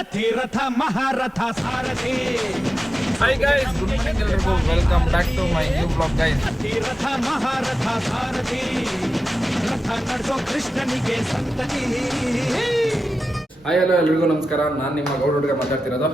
ಅತಿರಥ ಮಹಾರಥ Sarathi. Hi guys, good morning everyone. Welcome back to my new vlog guys. ಅತಿರಥ ಮಹಾರಥ ಸಾರಥಿ ರಥ ನಡೆಸೋ ಕೃಷ್ಣನಿಗೆ ಸಂತತಿ. Hi hello ಎಲ್ರಿಗೂ ನಮಸ್ಕಾರ. ನಾನು ನಿಮ್ಮ ಗೌಡ ಹುಡುಗ ಮಾತಾಡ್ತಿರೋದು.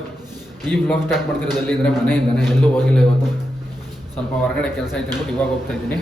ಈ ವ್ಲಾಗ್ ಸ್ಟಾರ್ಟ್ ಮಾಡ್ತಿರೋದು ಎಲ್ಲಿ ಅಂದರೆ ಮನೆಯಿಂದನೇ. ಎಲ್ಲೂ ಹೋಗಿಲ್ಲ ಇವತ್ತು. ಸ್ವಲ್ಪ ಹೊರಗಡೆ ಕೆಲಸ ಐತೆ ಅಂದ್ಬಿಟ್ಟು ಇವಾಗ ಹೋಗ್ತಾ ಇದ್ದೀನಿ.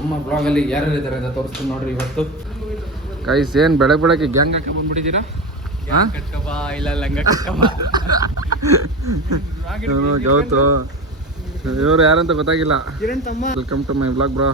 ನಮ್ಮ ಬ್ಲಾಗಲ್ಲಿ ಯಾರ್ಯಾರು ಇದ್ದಾರೆ ಅಂತ ತೋರಿಸ್ತೀನಿ ನೋಡ್ರಿ ಇವತ್ತು. ಗೈಸ್ ಏನು ಬೆಳಗ್ಗೆ ಗ್ಯಾಂಗ್ ಹಾಕಿ ಬಂದ್ಬಿಟ್ಟಿದ್ದೀರಾ? ಹಾಂ ಇಲ್ಲ ಲಂಗ ಗೌತು ಇವರು ಯಾರಂತ ಗೊತ್ತಾಗಿಲ್ಲ. Welcome to my blog bro.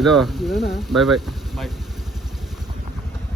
ಇದು ಬೈ ಬೈ ಬಾಯ್.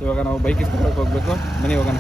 ಇವಾಗ ನಾವು ಬೈಕ್ ಇಸ್ಕೊಂಡಕ್ಕೆ ಹೋಗ್ಬೇಕು. ಬನ್ನಿ ಹೋಗೋಣ.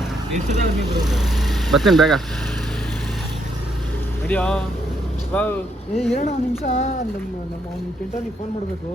ಬರ್ತೀನಿ ಬೇಗ. ನಡಿಯೋ ಎರಡು ನಿಮಿಷ ನಮ್ಮ ಅವ್ನು ಟೆಂಟಲ್ಲಿ ಫೋನ್ ಮಾಡಬೇಕು.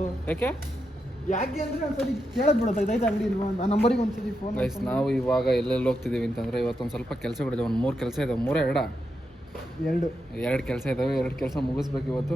ಯಾಕೆ ಅಂದರೆ ಒಂದ್ಸರಿ ಕೇಳೋದು ಬಿಡೋದು ಇದೈತೆ ಅಂಗಡಿ ಇಲ್ವಾ ಆ ನಂಬರಿಗೆ ಒಂದ್ಸರಿ ಫೋನ್. ಗೈಸ್ ನಾವು ಇವಾಗ ಎಲ್ಲೆಲ್ಲಿ ಹೋಗ್ತಿದ್ದೀವಿ ಅಂತಂದರೆ ಇವತ್ತೊಂದು ಸ್ವಲ್ಪ ಕೆಲಸಗಳಿದೆ. ಒಂದು 3 ಕೆಲಸ ಇದೆ. 3 ಎರಡು ಕೆಲಸ ಇದ್ದಾವೆ. 2 ಕೆಲಸ ಮುಗಿಸ್ಬೇಕು ಇವತ್ತು.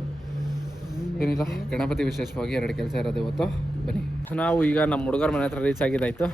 ಏನಿಲ್ಲ, ಗಣಪತಿ ವಿಶೇಷವಾಗಿ 2 ಕೆಲಸ ಇರೋದು ಇವತ್ತು. ಬನ್ನಿ. ನಾವು ಈಗ ನಮ್ಮ ಹುಡುಗರ ಮನೆ ಹತ್ರ ರೀಚ್ ಆಗಿದ್ದಾಯಿತು.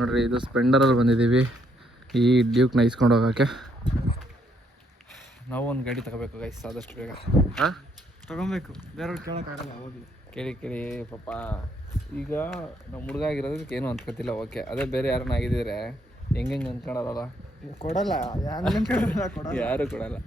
ನೋಡಿರಿ, ಇದು ಸ್ಪೆಂಡರಲ್ಲಿ ಬಂದಿದ್ದೀವಿ ಈ ಡ್ಯೂಕ್ನ ಇಸ್ಕೊಂಡು ಹೋಗೋಕ್ಕೆ. ನಾವು ಒಂದು ಗಾಡಿ ತಗೋಬೇಕು ಗೈಸ್ ಆದಷ್ಟು ಬೇಗ. ಹಾಂ ತಗೊಬೇಕು, ಬೇರೆಯವ್ರು ಕೇಳೋಕ್ಕಾಗಲ್ಲ. ಅವಾಗಲೇ ಕೇಳಿ ಪಾಪ. ಈಗ ನಮ್ಮ ಹುಡುಗ ಆಗಿರೋದಕ್ಕೆ ಏನು ಅಂದ್ಕೊತಿಲ್ಲ. ಓಕೆ, ಅದೇ ಬೇರೆ ಯಾರನ್ನ ಆಗಿದ್ದರೆ ಹೆಂಗೆ ಅಂದ್ಕೊಳಲ್ಲ. ಕೊಡಲ್ಲ, ಯಾರು ಕೊಡಲ್ಲ.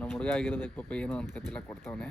ನಮ್ಮ ಹುಡುಗ ಆಗಿರೋದಕ್ಕೆ ಪಾಪ ಏನು ಅಂದ್ಕೊತಿಲ್ಲ, ಕೊಡ್ತಾವನೆ.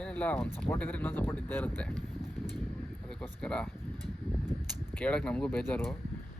ಏನಿಲ್ಲ, ಒಂದು ಸಪೋರ್ಟ್ ಇದ್ರೆ ಇನ್ನೊಂದು ಸಪೋರ್ಟ್ ಇದ್ದೇ ಇರುತ್ತೆ. ಅದಕ್ಕೋಸ್ಕರ ಕೇಳೋಕ್ಕೆ ನಮಗೂ ಬೇಜಾರು,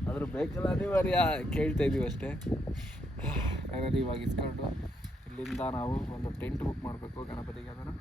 ಆದರೂ ಬೇಕಲ್ಲ ಅನಿವಾರ್ಯ ಕೇಳ್ತಾ ಇದ್ದೀವಿ ಅಷ್ಟೇ. ಹಾಗಾಗಿ ಇವಾಗ ಇಸ್ಕೊಂಡು ಇಲ್ಲಿಂದ ನಾವು ಒಂದು ಟೆಂಟ್ ಬುಕ್ ಮಾಡಬೇಕು ಗಣಪತಿಗೆ. ಅದನ್ನು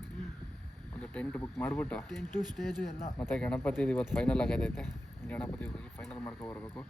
ಒಂದು ಟೆಂಟ್ ಬುಕ್ ಮಾಡಿಬಿಟ್ಟು ಟೆಂಟು ಸ್ಟೇಜು ಎಲ್ಲ ಮತ್ತು ಗಣಪತಿದು ಇವತ್ತು ಫೈನಲ್ ಆಗೈತೆ. ಗಣಪತಿ ಹೋಗಿ ಫೈನಲ್ ಮಾಡ್ಕೊಬರ್ಬೇಕು.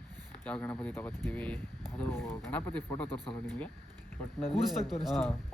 ಯಾವ ಗಣಪತಿ ತೊಗೋತಿದ್ದೀವಿ ಅದು ಗಣಪತಿ ಫೋಟೋ ತೋರಿಸಲ್ಲ ನಿಮಗೆ,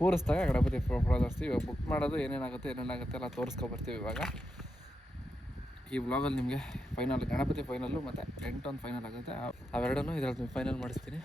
ಕೂರಿಸ್ದಾಗ ಗಣಪತಿ ಫೋಟೋ ತೋರಿಸ್ತೀವಿ. ಇವಾಗ ಬುಕ್ ಮಾಡೋದು ಏನೇನಾಗುತ್ತೆ ಎಲ್ಲ ತೋರಿಸ್ಕೊಬರ್ತೀವಿ ಇವಾಗ ಈ ವ್ಲಾಗಲ್ಲಿ. ನಿಮಗೆ ಫೈನಲ್ ಗಣಪತಿ ಫೈನಲ್ಲು ಮತ್ತು ಟೆಂಟ್ ಒಂದು ಫೈನಲ್ ಆಗುತ್ತೆ. ಅವೆರಡನ್ನೂ ಇದರಲ್ಲಿ ಫೈನಲ್ ಮಾಡಿಸ್ತೀನಿ.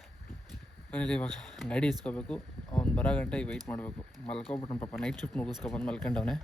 ಫೈನಲಿ ಇವಾಗ ಗಾಡಿ ಇಸ್ಕೋಬೇಕು. ಅವ್ನು ಬರೋ ಗಂಟೆ ಈಗ ವೆಯ್ಟ್ ಮಾಡಬೇಕು. ಮಲ್ಕೊಬಿಟ್ಟು ಪಾಪ ನೈಟ್ ಶಿಫ್ಟ್ ಮುಗಿಸ್ಕೊಬಂದು ಮಲ್ಕೊಂಡವನೆ.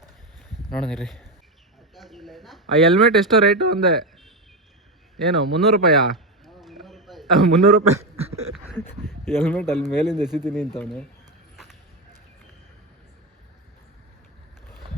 ನೋಡೋಣ. ಆ ಹೆಲ್ಮೆಟ್ ಎಷ್ಟೋ ರೇಟು ಒಂದೇ? ಏನು 300 ರೂಪಾಯಾ? 300 ರೂಪಾಯಿ ಹೆಲ್ಮೆಟ್ ಅಲ್ಲಿ ಮೇಲಿಂದ ಎಸಿತೀನಿ ಅಂತವನೆ.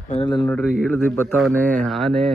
ಫೈನಲ್ ನೋಡ್ರಿ ಇಳಿದು ಬತ್ತವನೆ ಆನೆ.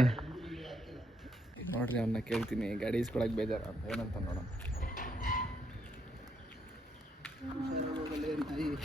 ನೋಡ್ರಿ ಅವನ್ನ ಕೇಳ್ತೀನಿ ಗಾಡಿ ಇಸ್ಕೊಳಕ್ಕೆ ಬೇಜಾರ ಅಂತ ಏನಂತ ನೋಡೋಣ.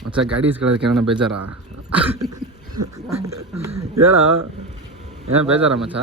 ಮಚ್ಚ ಗಾಡಿ ಇಸ್ಕೊಳ್ಳೋದಕ್ಕೆ ಏನೋ ಬೇಜಾರಾ? ಹೇಳ, ಏನೋ ಬೇಜಾರ ಮಚ್ಚ?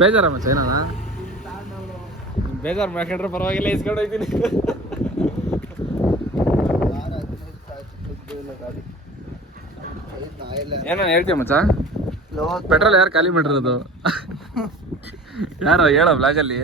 ಬೇಜಾರ ಮಚ್ಚ ಏನಣ್ಣ? ಬೇಜಾರು ಮಾಡ್ಕೊಂಡ್ರೆ ಪರವಾಗಿಲ್ಲ, ಇಸ್ಕೊಂಡು ಹೋಗ್ತೀನಿ. ಏನೋ ಹೇಳ್ತೀಯ ಮಚ್ಚ? ಪೆಟ್ರೋಲ್ ಯಾರು ಖಾಲಿ ಮಾಡಿರೋದು? ಯಾರೋ ಹೇಳೋ ಬ್ಲಾಗಲ್ಲಿ.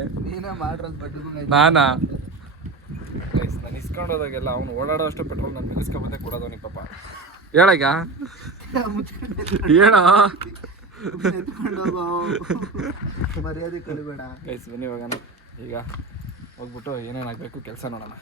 ನಾನಾ? ನಾನು ಇಸ್ಕೊಂಡು ಹೋದಾಗೆಲ್ಲ ಅವ್ನು ಓಡಾಡೋ ಅಷ್ಟು ಪೆಟ್ರೋಲ್ ನಾನು ಬಿಗಿಸ್ಕೊಂಬಂದೆ ಕೊಡೋದವನಿಗೆ ಪಾಪ. ಹೇಳೀಗ ಹೇಳ ಮರ್ಯಾದೆ ಕಲಿಬೇಡ ಗೈಸ್. ಬನ್ನಿ ಹೋಗೋಣ. ಈಗ ಹೋಗ್ಬಿಟ್ಟು ಏನೇನಾಗಬೇಕು ಕೆಲಸ ನೋಡೋಣ.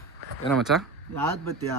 ಏನೋ ಮಚ್ಚ? ಯಾವ್ದು ಬತ್ತೀಯಾ?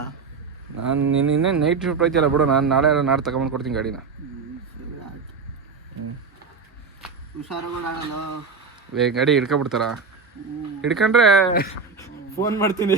ನಾನು ಇನ್ನೇನು ನೈಟ್ ಶಿಫ್ಟ್ ಐತಿಯಲ್ಲ ಬಿಡು, ನಾನು ನಾಳೆ ತಗೊಂಬಂದು ಕೊಡ್ತೀನಿ ಗಾಡಿನ. ಹುಷಾರಾಗಲ್ಲ. ಗಾಡಿ ಹಿಡ್ಕೊಬಿಡ್ತಾರ? ಹಿಡ್ಕೊಂಡ್ರೆ ಫೋನ್ ಮಾಡ್ತೀನಿ.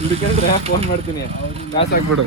ಹಿಡ್ಕೊಂಡ್ರೆ ಫೋನ್ ಮಾಡ್ತೀನಿ, ಕಾಸು ಹಾಕ್ಬಿಡು.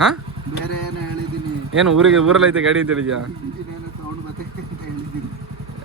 ಹಾಂ, ಬೇರೆ ಏನೋ ಹೇಳಿದ್ದೀನಿ. ಏನು ಊರಲ್ಲಿ ಐತೆ ಗಾಡಿ ಅಂತ ಹೇಳಿದ್ಯಾ? ಸೌಂಡ್ ಬರ್ತೈತೆ ಅಂತ ಹೇಳಿದ್ದೀನಿ.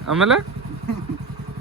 ಆಮೇಲೆ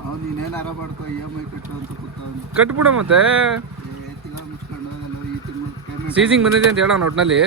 ಅವ್ನು ನೀನೇನಾರ ಮಾಡ್ಕೊ, EMI ಕಟ್ಟು ಅಂತ ಕೂತವ್ನು. ಕಟ್ಬಿಡ. ಮತ್ತೆ ತಿಂಗಳು ಮುಚ್ಕೊಂಡು ಹೋಗಲ್ಲ, ಈ ತಿಂಗಳು ಪೇಮೆಂಟ್. ಸೀಸಿಂಗ್ ಬಂದಿದೆ ಅಂತ ಹೇಳೋಣ ಒಟ್ಟಿನಲ್ಲಿ.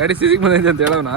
ಗಾಡಿ ಸೀಸಿಂಗ್ ಬಂದಿದೆ ಅಂತ ಹೇಳೋಣ.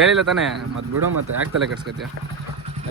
ಹೇಳಿಲ್ಲ ತಾನೇ? ಮತ್ತೆ ಬಿಡೋ, ಮತ್ತೆ ಯಾಕೆ ತಲೆ ಕೆಡ್ಸ್ಕೊತೀಯ?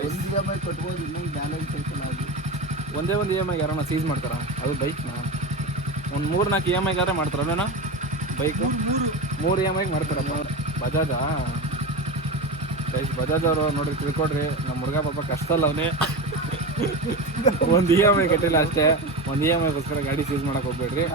EMI ಕಟ್ಬೋದು, ಇನ್ನೊಂದು ಬ್ಯಾಲೆನ್ಸ್ ಐತಲ್ಲ ಅದು. ಒಂದೇ ಒಂದು EMI ಯಾರನ್ನ ಸೀಸ್ ಮಾಡ್ತಾರ? ಅದು ಬೈಕ್ನ ಒಂದು 3-4 EMI ಗಾರೆ ಮಾಡ್ತಾರಲ್ವೇನೋ ಬೈಕು? 3 EMI ಮಾಡ್ತಾರ. ಬಜಾಜಾ? ಬಜಾಜ್ ಅವರು ನೋಡ್ರಿ, ತಿಳ್ಕೊಡ್ರಿ. ನಮ್ಮ ಹುಡುಗ ಪಾಪ ಕಷ್ಟ ಅಲ್ಲ, ಅವನೇ ಒಂದು EMI ಕಟ್ಟಿಲ್ಲ ಅಷ್ಟೇ. ಒಂದು EMIಗೋಸ್ಕರ ಗಾಡಿ ಸೀಸ್ ಮಾಡಕ್ಕೆ ಹೋಗ್ಬೇಡ್ರಿ.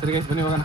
ಸರಿ ಗೈಸ್, ಬನ್ನಿ ಹೋಗೋಣ.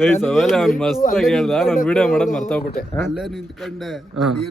ಗೈಸ್ ಅವೆಲ್ಲ ಮಸ್ತಾಗಿ ಹೇಳ್ದ, ನಾನು ವಿಡಿಯೋ ಮಾಡೋದು ಮರ್ತೋಗ್ಬಿಟ್ಟೆ. ಅಲ್ಲೇ ನಿಂತ್ಕೊಂಡೆ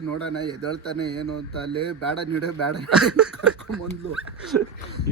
ನೋಡೋಣ ಎದ್ದೇಳ್ತಾನೆ ಏನು ಅಂತ. ಅಲ್ಲಿ ಬೇಡ ನೀಡೆ ಬೇಡ ಕರ್ಕೊಂಬಂದ್ಲು.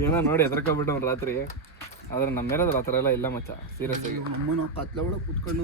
ಏನೋ ನೋಡಿ ಹೆದರ್ಕೊಂಡ್ಬಿಟ್ಟು ರಾತ್ರಿ ಆದ್ರೆ ನಮ್ಮ ಮೇಲದ್ರ ಆ ಥರ ಎಲ್ಲ ಇಲ್ಲ ಮಚ್ಚ, ಸೀರಿಯಸ್ ಆಗಿ. ಅಮ್ಮನ ಕತ್ಲೆ ಒಳಗೆ ಕುತ್ಕೊಂಡು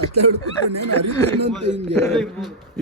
ಕತ್ಲೆ ಒಳಗೆ ಕುತ್ಕೊಂಡು ಏನು ಅರಿತಂತೆ ಹಿಂಗೆ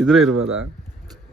ಇದ್ರೆ ಇರ್ಬೋದಾ?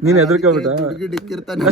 ನೀನು ಹೆದರ್ಕೊಬಿಟ್ಟ? ಡಿಕ್ಕಿರ್ತಾನೆ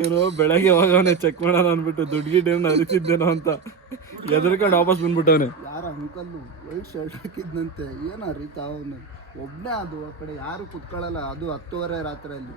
ಇವರು ಬೆಳಗ್ಗೆ ಹೋಗವನೆ ಚೆಕ್ ಮಾಡೋಣ ಅಂದ್ಬಿಟ್ಟು ದುಡ್ಡು ಗಿಡ್ಡೇನು ಅರಿತಿದ್ದೇನೋ ಅಂತ ಎದ್ರಕೊಂಡು ವಾಪಸ್ ಬಂದ್ಬಿಟ್ಟವನೆ. ಯಾರ ಅಂಕಲ್ಲು ವೈಟ್ ಶರ್ಟ್ ಹಾಕಿದ್ನಂತೆ, ಏನು ಅರಿತ ಅವನು ಒಬ್ಬನೇ. ಅದು ಆ ಕಡೆ ಯಾರು ಕುತ್ಕೊಳ್ಳಲ್ಲ, ಅದು 10:30 ರಾತ್ರಿಯಲ್ಲಿ.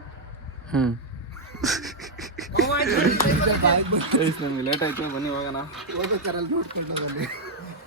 ನಮ್ಗೆ ಲೇಟ್ ಆಯ್ತು, ಬನ್ನಿ ಹೋಗೋಣ. ಹೋಗೋಕಾರಲ್ಲಿ ನೋಡ್ಕೊಂಡು ಹೋಗಲಿ.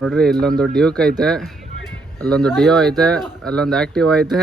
ನೋಡ್ರಿ, ಇಲ್ಲೊಂದು ಡ್ಯೂಕ್ ಐತೆ, ಅಲ್ಲೊಂದು ಡಿಯೋ ಐತೆ, ಅಲ್ಲೊಂದು ಆ್ಯಕ್ಟಿವ್ ಐತೆ,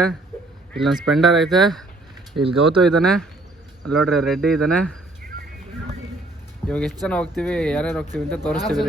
ಇಲ್ಲೊಂದು ಸ್ಪೆಂಡರ್ ಐತೆ, ಇಲ್ಲಿ ಗೌತು ಇದ್ದಾನೆ, ಅಲ್ಲಿ ನೋಡ್ರಿ ರೆಡ್ಡಿ ಇದ್ದಾನೆ. ಇವಾಗ ಎಷ್ಟು ಜನ ಹೋಗ್ತೀವಿ, ಯಾರ್ಯಾರು ಹೋಗ್ತೀವಿ ಅಂತ ತೋರಿಸ್ತೀವಿ.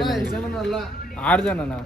6 ಜನನಾ?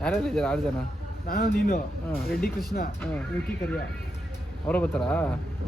ಯಾರ್ಯಾರು ಇದ್ದೀರಾ? 6 ಜನ. ನಾನು, ನೀನು, ರೆಡ್ಡಿ, ಕೃಷ್ಣ, ವಿಕಿ ಕರಿಯ. ಅವರು ಬರ್ತಾರಾ?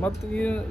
ಮತ್ತು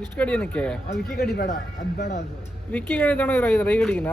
ಇಷ್ಟು ಗಾಡಿ ಏನಕ್ಕೆ? ವಿಕಿ ಗಾಡಿ ಬೇಡ, ಅದು ಬೇಡ. ಅದು ವಿಕ್ಕಿ ಗಾಡಿ ತಗೊಂಡಿದ್ರೆ ಈ ಗಾಡಿಗಿನ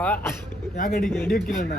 ಯಾವ ಗಾಡಿಗೆ? ರೆಡಿ ಹೋಗ್ತೀನಣ್ಣ.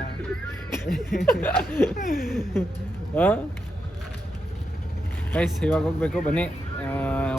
ಗೈಸ್ ಇವಾಗ ಹೋಗ್ಬೇಕು, ಬನ್ನಿ.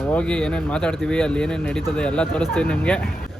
ಹೋಗಿ ಏನೇನು ಮಾತಾಡ್ತೀವಿ, ಅಲ್ಲಿ ಏನೇನು ನಡೀತದೆ ಎಲ್ಲ ತೋರಿಸ್ತೀವಿ ನಿಮಗೆ.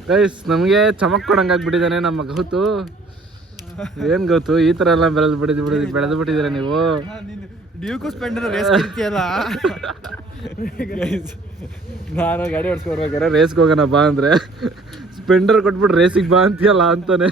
ಗೈಸ್ ನಮಗೆ ಚಮಕ್ ಕೊಡಂಗಾಗ್ಬಿಟ್ಟಿದ್ದಾನೆ ನಮ್ಮ ಗೌತು. ಏನು ಗೌತು ಈ ಥರ ಎಲ್ಲ ಬೆಳೆದು ಬಿಟ್ಟಿದ್ದೀರಾ ನೀವು? ಡ್ಯೂಕು ಸ್ಪೆಂಡರ್ ರೇಸ್ ಇರ್ತೀಯಲ್ಲ. ನಾನು ಗಾಡಿ ಓಡಿಸ್ಕೊಡ್ಬೇಕಾರೆ ರೇಸ್ಗೆ ಹೋಗೋಣ ಬಾ ಅಂದರೆ ಸ್ಪೆಂಡರ್ ಕೊಟ್ಬಿಟ್ಟು ರೇಸಿಗೆ ಬಾ ಅಂತೀಯಲ್ಲ ಅಂತಾನೆ.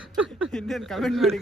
ಇನ್ನೇನು ಕಮೆಂಟ್ ಮಾಡಿ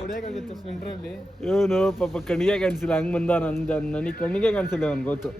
ಹೊಡೆಯೋಕ್ಕಾಗುತ್ತೆ ಸ್ಪೆಂಡರಲ್ಲಿ. ಇವನು ಪಾಪ ಕಣ್ಣಿಗೆ ಕಾಣಿಸಿಲ್ಲ, ಹಂಗೆ ಬಂದ ನನಗೆ ಕಣ್ಣಿಗೆ ಕಾಣಿಸಿಲ್ಲ ಅವ್ನು ಗೊತ್ತು.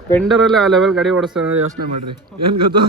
ಸ್ಪೆಂಡರಲ್ಲಿ ಆ ಲೆವೆಲ್ ಗಾಡಿ ಓಡಿಸ್ತಾನೆ, ಯೋಚನೆ ಮಾಡ್ರಿ. ಏನು ಗೊತ್ತು,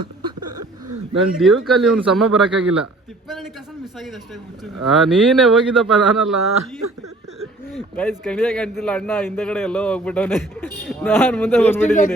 ನನ್ನ ಡ್ಯೂಕಲ್ಲಿ ಇವ್ನು ಸಮ ಬರೋಕ್ಕಾಗಿಲ್ಲ. ಮಿಸ್ ಆಗಿದೆ ಅಷ್ಟೇ. ನೀನೇ ಹೋಗಿದ್ದಪ್ಪ, ನಾನಲ್ಲ. ಗೈಸ್ ಕಣ್ಣಿಗೆ ಕಾಣ್ತಿಲ್ಲ ಅಣ್ಣ, ಹಿಂದಗಡೆ ಎಲ್ಲೋ ಹೋಗ್ಬಿಟ್ಟವನೆ. ನಾನು ಮುಂದೆ ಬಂದ್ಬಿಟ್ಟಿದ್ದೀನಿ.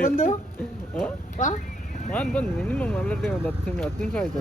ನಾನು ಬಂದು ಮಿನಿಮಮ್ ಆಲ್ರೆಡಿ ಒಂದು 10 ನಿಮಿಷ ಆಯ್ತು.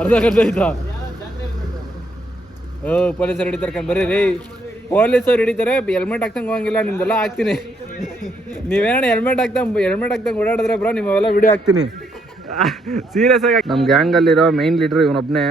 ಅರ್ಧ ಗಂಟೆ ಆಯ್ತಾ? ಪೊಲೀಸರು ಹಿಡಿತಾರೆ ಕಣ್, ಬರ್ರಿ ರೀ. ಪೊಲೀಸರು ಹಿಡಿತಾರೆ, ಹೆಲ್ಮೆಟ್ ಹಾಕ್ತಂಗೆ ಹೋಗಂಗಿಲ್ಲ, ನಿಮ್ದೆಲ್ಲ ಹಾಕ್ತೀನಿ. ನೀವೇನ ಹೆಲ್ಮೆಟ್ ಹಾಕ್ತಂಗೆ ಓಡಾಡಿದ್ರೆ ಬ್ರೋ ನಿಮ್ಮೆಲ್ಲ ವಿಡಿಯೋ ಹಾಕ್ತೀನಿ. ಸೀರಿಯಸ್ ಆಗಿ ನಮ್ಮ ಗ್ಯಾಂಗಲ್ಲಿರೋ ಮೈನ್ ಲೀಡ್ರು ಇವನೊಬ್ಬನೇ.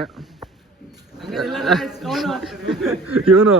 ಇವನು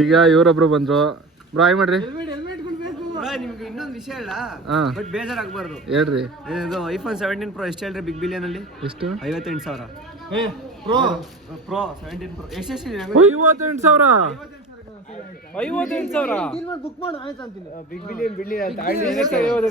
ಈಗ ಇವರೊಬ್ರು ಬಂದ್ರು. ಬ್ರೋ ಆಯ್ ಮಾಡ್ರಿ. ನಿಮ್ಗೆ ಇನ್ನೊಂದು ವಿಷಯ ಇಲ್ಲ, ಹಾಂ ಬಟ್ ಬೇಜಾರಾಗಬಾರ್ದು. ಹೇಳ್ರಿ. ಇದು ಐಫೋನ್ 17 Pro ಎಷ್ಟು ಹೇಳ್ರಿ? ಬಿಗ್ ಬಿಲಿಯನ್ ಅಲ್ಲಿ ಎಷ್ಟು? 58,000. Pro 17 Pro ಎಷ್ಟು? 58,000. 58,000 ಬುಕ್ ಮಾಡು ಆಯ್ತು ಅಂತೀನಿ. ಬಿಗ್ ಬಿಲಿಯನ್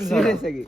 ಸೀರಿಯಸ್ ಆಗಿ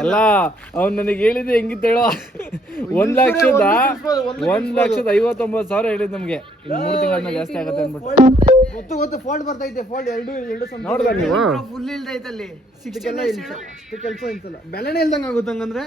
ಅಲ್ಲ, ಅವ್ನು ನನಗೆ ಹೇಳಿದ್ದು ಹೆಂಗಿತ್ತು ಹೇಳೋ? 1,59,000 ಹೇಳಿದ್ ನಮ್ಗೆ. ಇನ್ನು 3 ತಿಂಗಳ ಜಾಸ್ತಿ ಆಗತ್ತೆ ಅನ್ಬಿಟ್ಟು. ಗೊತ್ತು ಫೋಲ್ಡ್ ಬರ್ತೈತೆ. ಫೋಲ್ಡ್ ಎರಡು ನೋಡ್ದ ನೀವು? ಫುಲ್ ಇಲ್ದೈತೆ ಅಲ್ಲಿ. ಕೆಲಸ ಇಲ್ತಲ್ಲ, ಬೆಲೆನೇ ಇಲ್ದಂಗೆ ಆಗುತ್ತೆ ಹಂಗಂದ್ರೆ.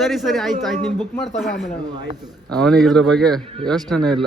ಸರಿ ಆಯ್ತು ನೀನ್ ಬುಕ್ ಮಾಡಿ ತಗೋ ಆಮೇಲೆ. ಆಯ್ತು, ಅವನಿಗೆ ಇದ್ರ ಬಗ್ಗೆ ಯೋಚನೆ ಇಲ್ಲ.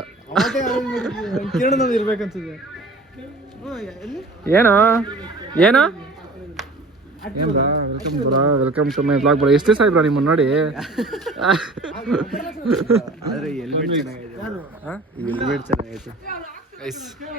ಕಿರಣದಲ್ಲಿ ಇರ್ಬೇಕಂತಿದೆ. ಏನು ಏನು ಏನ್ ಬ್ರಾ? ವೆಲ್ಕಮ್ ಟು ಮೈ ಬ್ಲಾಗ್ ಬ್ರಾ. ಎಷ್ಟು ದಿವಸ ಆಯ್ತು ಬ್ರಾ ನಿಮ್ಮನ್ನ ನೋಡಿ?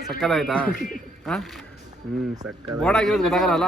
ಸಕ್ಕದಾಯ್ತಾ? ಬೋರ್ಡ್ ಆಗಿರೋದು ಗೊತ್ತಾಗಲ್ಲ.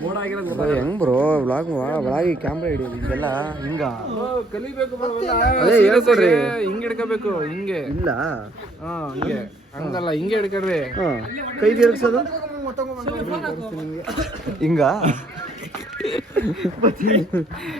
ಬೋರ್ಡ್ ಆಗಿರೋದು ಗೊತ್ತಾಗಲ್ಲ. ಹೆಂಗ್ ಬ್ರೋ ವ್ಲಾಗ್ ಕ್ಯಾಮ್ರಾ ಹಿಡಿಯೋದು ಹಿಂಗೆಲ್ಲ? ಕಲಿಬೇಕು. ಹಿಂಗೆ ಹಿಡ್ಕೋಬೇಕು, ಹಿಂಗೆ ಇಲ್ಲ. ಹಿಂಗೆ ಹಂಗಲ್ಲ, ಹಿಂಗೆ ಹಿಡ್ಕೊಳ್ರಿ. ಕೈಗೆ ಇರಿಸೋದು ಹಿಂಗ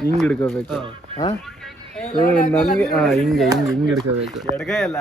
ಹಿಂಗೆ ಹಿಡ್ಕೋಬೇಕು. ನಮಗೆ ಹಿಂಗೆ ಹಿಡ್ಕೋಬೇಕು. ಎಡಗೈ ಅಲ್ಲ,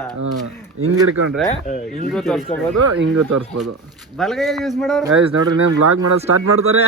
ಹಿಂಗೆ ಹಿಡ್ಕೊಂಡ್ರೆ ಹಿಂಗೂ ತೋರಿಸ್ಕೋಬೋದು, ಹಿಂಗೂ ತೋರಿಸ್ಬೋದು. ಬಲಗೈಯಲ್ಲಿ ಯೂಸ್ ಮಾಡೋರು. ಗೈಸ್ ನೋಡ್ರಿ, ನೇಮ್ ಬ್ಲಾಗ್ ಮಾಡೋದು ಸ್ಟಾರ್ಟ್ ಮಾಡ್ತಾರೆ.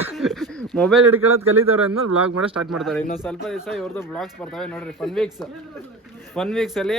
ಮೊಬೈಲ್ ಹಿಡ್ಕೊಳ್ಳೋದು ಕಲಿತವ್ರೆ ಅಂದ್ಮೇಲೆ ಬ್ಲಾಗ್ ಮಾಡೋದು ಸ್ಟಾರ್ಟ್ ಮಾಡ್ತಾರೆ. ಇನ್ನೊಂದು ಸ್ವಲ್ಪ ದಿವಸ ಇವ್ರದ್ದು ಬ್ಲಾಗ್ಸ್ ಬರ್ತವೆ ನೋಡ್ರಿ. ಫನ್ ವೀಕ್ಸ್ ಅಲ್ಲಿ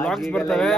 ಬ್ಲಾಗ್ಸ್ ಬರ್ತವೆ.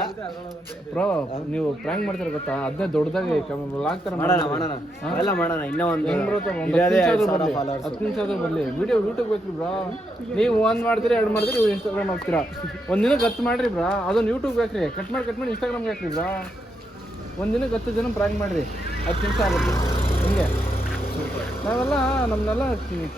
ಬ್ರೋ ನೀವು ಪ್ರ್ಯಾಂಕ್ ಮಾಡ್ತಾರೆ ಗೊತ್ತಾ? ಅದನ್ನೇ ದೊಡ್ಡದಾಗಿ ಬ್ಲಾಗ್ ತರ ಮಾಡೋಣ. ಇನ್ನೂ ಒಂದು 10 ನಿಮಿಷ ಆದ್ರೂ ಬರಲಿ. ವಿಡಿಯೋ ಯೂಟ್ಯೂಬ್ ಬೇಕು ಬ್ರಾ. ನೀವು 1 ಮಾಡ್ತೀರಿ, 2 ಮಾಡ್ತೀರಿ, ನೀವು ಇನ್ಸ್ಟಾಗ್ರಾಮ್ ಹಾಕ್ತೀರಾ. ಒಂದಿನಕ್ಕೆ 10 ಮಾಡ್ರಿ ಬ್ರಾ, ಅದೊಂದು ಯೂಟ್ಯೂಬ್ ಹಾಕ್ರಿ. ಕಟ್ ಮಾಡಿ ಇನ್ಸ್ಟಾಗ್ರಾಮ್ಗೆ ಹಾಕ್ರಿ ಬ್ರಾ. ಒಂದಿನಕ್ಕೆ 10 ಜನ ಪ್ರ್ಯಾಂಕ್ ಮಾಡಿರಿ, 10 ನಿಮಿಷ ಆಗುತ್ತೆ. ಹಿಂಗೆ ನಾವೆಲ್ಲ ನಮ್ಮನ್ನೆಲ್ಲ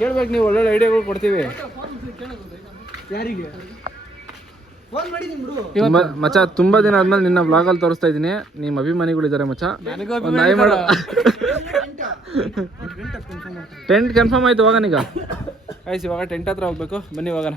ಕೇಳ್ಬೇಕು. ನೀವು ಒಳ್ಳೊಳ್ಳೆ ಐಡಿಯಾಗಳು ಕೊಡ್ತೀವಿ. ಯಾರಿಗೆ ಫೋನ್ ಮಾಡಿದ್ದೀನಿ ಬಿಡು ಮಚ್ಚ. ತುಂಬಾ ದಿನ ಆದ್ಮೇಲೆ ನಿನ್ನ ಬ್ಲಾಗಲ್ಲಿ ತೋರಿಸ್ತಾ ಇದ್ದೀನಿ. ನಿಮ್ಮ ಅಭಿಮಾನಿಗಳಿದ್ದಾರೆ ಮಚ್ಚ. ಟೆಂಟ್ ಕನ್ಫರ್ಮ್ ಆಯ್ತು. ಹೋಗೋಣ ಆಯ್ತು. ಇವಾಗ ಟೆಂಟ್ ಹತ್ರ ಹೋಗ್ಬೇಕು. ಬನ್ನಿ ಹೋಗೋಣ.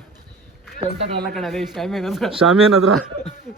ಶಾಮಿಯಾನ್ ಹತ್ರ.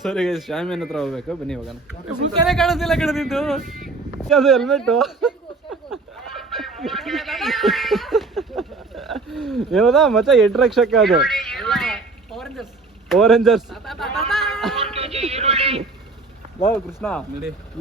ಸರಿ ಶಾಮಿಯಾನ್ ಹತ್ರ ಹೋಗ್ಬೇಕು. ಬನ್ನಿ ಹೋಗೋಣ. ಕಾಣಿಸ್ತಿಲ್ಲ ಕಣ ನಿಂದು. ಅದು ಹೆಲ್ಮೆಟ್ಟು. ಏನದ ಮತ್ತೆ 8 ಲಕ್ಷಕ್ಕೆ ಅದು ಓರೆಂಜರ್ಸ್. ಕೃಷ್ಣ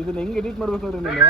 ಇದನ್ನ ಹೆಂಗ್ ಎಡಿಟ್ ಮಾಡ್ಬೇಕು ನೋಡ್ರಿ ನೀನು.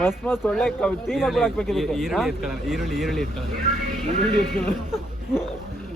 ಮಸ್ತ್ ಒಳ್ಳೆ ಟೀಮ್ ಹಾಕ್ಬೇಕು ಇದಕ್ಕೆ. ಈರುಳ್ಳಿ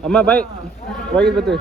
ಅಮ್ಮ ಬಾಯ್ ಹೋಗಿದ್ ಬರ್ತೀವಿ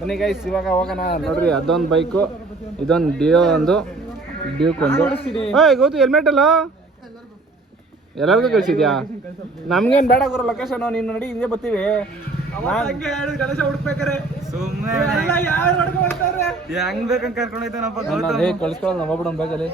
ಬನ್ನಿ ಗೈಸ್. ಇವಾಗ ಹೋಗೋಣ ನೋಡ್ರಿ. ಅದೊಂದು ಬೈಕು, ಇದೊಂದು ಡ್ಯೂಕ್ ಒಂದು. ಗೊತ್ತು ಹೆಲ್ಮೆಟ್ ಅಲ್ಲ ಎಲ್ಲರಿಗೂ ಕಳ್ಸಿದ್ಯಾ? ನಮ್ಗೇನ್ ಬೇಡ ಗುರು ಲೊಕೇಶನ್. ನೀನು ನೋಡಿ ಹಿಂಗೆ ಬರ್ತೀವಿ. ಹೆಂಗ್ ಬೇಕಂಗ್ ಕರ್ಕೊಂಡು ಕಳ್ಸ್ಕೊಳ್ಳ ನಮ್ಮ ಬಿಡೋಣ ಬೇಕಲ್ಲಿ.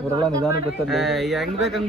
ಇವರೆಲ್ಲ ನಿಧಾನ ಗೊತ್ತಲ್ಲಿ ಹೆಂಗ್ ಬೇಕಂಗ್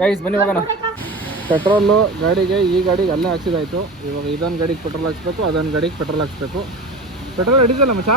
ಗೈಸ್ ಬನ್ನಿ ಹೋಗೋಣ. ಪೆಟ್ರೋಲು ಗಾಡಿಗೆ, ಈ ಗಾಡಿಗೆ ಅಲ್ಲೇ ಹಾಕ್ಸಿದಾಯ್ತು. ಇವಾಗ ಇದೊಂದು ಗಾಡಿಗೆ ಪೆಟ್ರೋಲ್ ಹಾಕ್ಸ್ಬೇಕು, ಅದೊಂದು ಗಾಡಿಗೆ ಪೆಟ್ರೋಲ್ ಹಾಕ್ಸ್ಬೇಕು. ಪೆಟ್ರೋಲ್ ಹಿಡಿದಲ್ಲ ಮಚ್ಚ?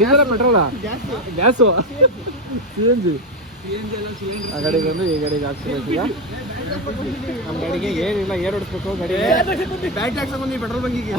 ಡೀಸೆಲ ಪೆಟ್ರೋಲಾ? Gas CNG. ಆ ಗಾಡಿಗೆ ಒಂದು ಈ ಗಾಡಿಗೆ ಹಾಕ್ಸ್ಬೇಕು. ಈಗ ನಮ್ಮ ಗಾಡಿಗೆ ಏನಿಲ್ಲ, ಏರ್ ಹೊಡಿಸ್ಬೇಕು ಗಾಡಿ. ಬ್ಯಾಟ್ರಿ ಹಾಕ್ಸ್ಕೊಂಡು ಪೆಟ್ರೋಲ್ ಬಂಕಿಗೆ,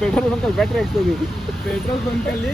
ಪೆಟ್ರೋಲ್ ಬಂಕಲ್ಲಿ ಬ್ಯಾಟ್ರಿ ಹಾಕ್ಸ್ತೀವಿ. ಪೆಟ್ರೋಲ್ ಬಂಕಲ್ಲಿ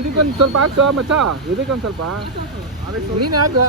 ಇದಕ್ಕೊಂದು ಸ್ವಲ್ಪ ಹಾಕ್ಸೋ ಮಚ್ಚ, ಇದಕ್ಕೊಂದು ಸ್ವಲ್ಪ ನೀನು ಹಾಕು.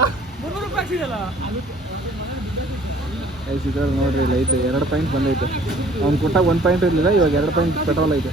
ನೋಡ್ರಿ ಇಲ್ಲ ಐತೆ 2 ಪಾಯಿಂಟ್ ಬಂದೈತೆ. ಅವ್ನು ಕೊಟ್ಟಾಗ 1 ಪಾಯಿಂಟ್ ಇರಲಿಲ್ಲ, ಇವಾಗ 2 ಪಾಯಿಂಟ್ ಪೆಟ್ರೋಲ್ ಐತೆ.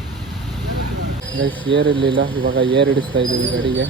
ಗೈಸ್ ಏರ್ ಇರಲಿಲ್ಲ, ಇವಾಗ ಏರ್ ಹಿಡಿಸ್ತಾ ಇದ್ದೀವಿ ಗಾಡಿಗೆ.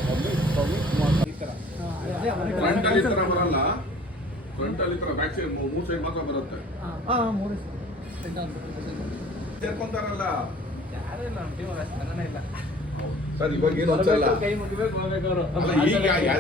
ಸರ್ ಇವಾಗ ಏನು ಅನ್ಸಲ್ಲ,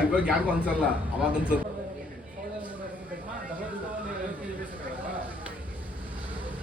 ಇವಾಗ ಯಾರಿಗೂ ಅನ್ಸಲ್ಲ, ಅವಾಗ ಅನ್ಸುತ್ತೆ.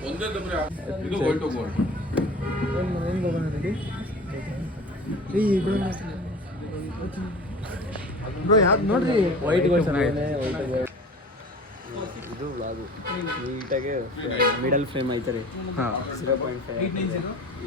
ಒಂದೇ ದಬ್ರೆ ಇದು ಹೊರಟು ಗೋಲ್ಡ್ ನೋಡ್ರಿ ವೈಟ್ ಇದು ವ್ಲಾಗು ನೀಟಾಗಿ ಮಿಡಲ್ ಫ್ರೇಮ್ ಐತೆ ರೀ. 0.5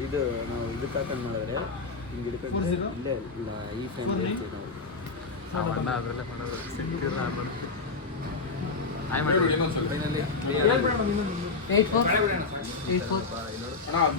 ಇದು ನಾವು ಇದಕ್ಕೆ ಹಾಕೊಂಡು ಮಾಡಿದ್ರೆ ಹಿಂಗೆ ಹಿಡ್ಕೊಂಡು ಇಲ್ಲೇ ಇಲ್ಲ ಈ ಫ್ರೇಮ್ ಹೇಳ್ತೀವಿ ನಾವು.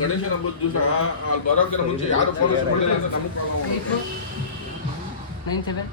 ಗಣೇಶನ ಹಬ್ಬದ ದಿವಸ ಅಲ್ಲಿ ಬರೋಕ್ಕಿಂತ ಮುಂಚೆ ಯಾರು ಫೋನ್ ಮಾಡಿಲ್ಲ ಅಂತ ನಮಗೆ ಪ್ರಾಬ್ಲಮ್ ಆಗುತ್ತೆ. 97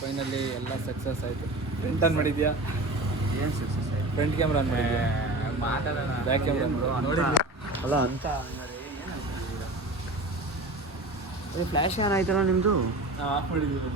ಫೈನಲಿ ಎಲ್ಲ ಸಕ್ಸಸ್ ಆಯಿತು. ಫ್ರಂಟ್ ಆನ್ ಮಾಡಿದ್ಯಾ? ಏನು ಸಕ್ಸಸ್ ಆಯಿತು? ಫ್ರಂಟ್ ಕ್ಯಾಮ್ರಾ ಆನ್ ಮಾಡಿದ್ಯಾ? ಮಾತಾಡೋಣ. ಬ್ಯಾಕ್ ಕ್ಯಾಮ್ರಾ ನೋಡಿ ಅಲ್ಲ ಅಂತ ಫ್ಲ್ಯಾಶ್ ಆನ್ ಆಯ್ತಲ್ಲ ನಿಮ್ಮದು? ಆಫ್ ಮಾಡಿದ್ದೀವಿ.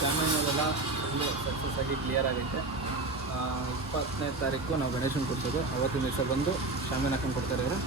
ಶಾಮಿಯಾನೆಲ್ಲ ಫುಲ್ಲು ಸಕ್ಸಸ್ ಆಗಿ ಕ್ಲಿಯರ್ ಆಗೈತೆ. 20ನೇ ತಾರೀಕು ನಾವು ಗಣೇಶನ ಕೊಡ್ಸೋದು. ಅವತ್ತಿನ ದಿವಸ ಬಂದು ಶಾಮಿಯಾನ ಹಾಕೊಂಡು ಕೊಡ್ತಾರೆ ಇವರು.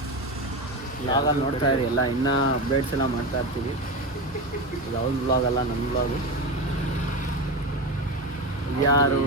ವ್ಲಾಗಲ್ಲಿ ನೋಡ್ತಾ ಇರಿ ಎಲ್ಲ, ಇನ್ನೂ ಅಪ್ಡೇಟ್ಸ್ ಎಲ್ಲ ಮಾಡ್ತಾ ಇರ್ತೀವಿ. ಇದು ಅವ್ರ ವ್ಲಾಗ್ ಅಲ್ಲ, ನಮ್ಮ ವ್ಲಾಗು. ಯಾರು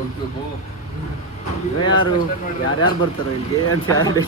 ಯಾರ್ಯಾರು ಬರ್ತಾರೋ ಇಲ್ಲಿಗೆ ಅಂತ ಹೇಳಿ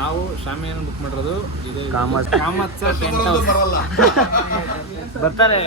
ನಾವು ಶಾಮಿಯಾನ ಬುಕ್ ಮಾಡಿರೋದು ಇದೆ ಕಾಮತ್ ಬರ್ತಾರೆ.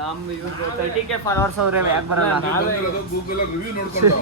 ನಮ್ಮ ಇವ್ರು 30K ಫಾಲೋವರ್ಸ್ ಅವ್ರೆ, ಯಾಕೆ ಬರಲ್ಲ? ಗೂಗಲ್ ರಿವ್ಯೂ ನೋಡ್ಕೊಂಡು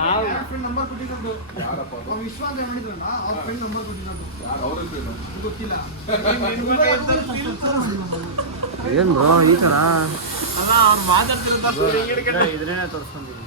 ನಾವು ಏನು ಬ್ರೋ ಈ ಥರ ಇದನ್ನೇ ತೋರಿಸ್ಕೊಂಡಿದ್ದೀನಿ.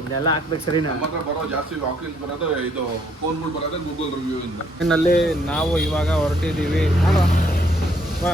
ಇದೆಲ್ಲ ಹಾಕ್ಬೇಕು ಸರಿನಾ? ನಮ್ಮ ಹತ್ರ ಬರೋ ಜಾಸ್ತಿ ವಾಕಿಂಗ್ ಬರೋದು ಇದು ಫೋನ್ಗಳು ಬರೋದು ಗೂಗಲ್ ರಿವ್ಯೂ ಇಂದ. ನಲ್ಲಿ ನಾವು ಇವಾಗ ಹೊರಟಿದ್ದೀವಿ.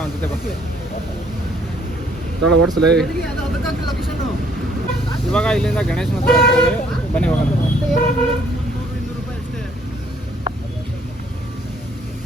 ಒಂದು ಜೊತೆ ಬರ್ತೀವಿ ತೊಳ ಓಡಿಸಲೇ. ಇವಾಗ ಇಲ್ಲಿಂದ ಗಣೇಶನ ಹತ್ರ ಹೋಗ್ತೀವಿ. ಬನ್ನಿ ಹೋಗೋಣ.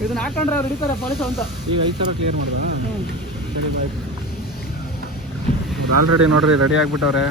ಇದನ್ನ ಹಾಕೊಂಡ್ರೆ ಅವ್ರು ಹಿಡಿತಾರೆ ಪೊಲೀಸ್ ಅಂತ. ಈಗ 5,000 ಕ್ಲಿಯರ್ ಮಾಡಿದ್ರ? ಸರಿ ಬಾಯ್. ಆಲ್ರೆಡಿ ನೋಡ್ರಿ ರೆಡಿ ಆಗ್ಬಿಟ್ಟವ್ರೆ.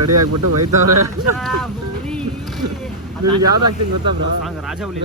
ರೆಡಿ ಆಗ್ಬಿಟ್ಟು ಒಯ್ತವ್ರೆ. ನಿಮ್ಗೆ ಯಾವ್ದು ಆಗ್ತೀನಿ ಗೊತ್ತಾ ಬ್ರೋ? ರಾಜವಲಿ